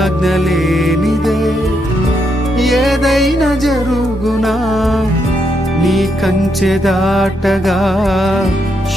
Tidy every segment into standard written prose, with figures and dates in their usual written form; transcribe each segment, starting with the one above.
ఆజ్ఞ లేనిదే ఏదైనా జరుగునా, నీ కంచె దాటగా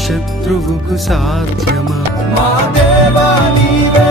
శత్రువుకు సాధ్యమా? మా దేవా నీవే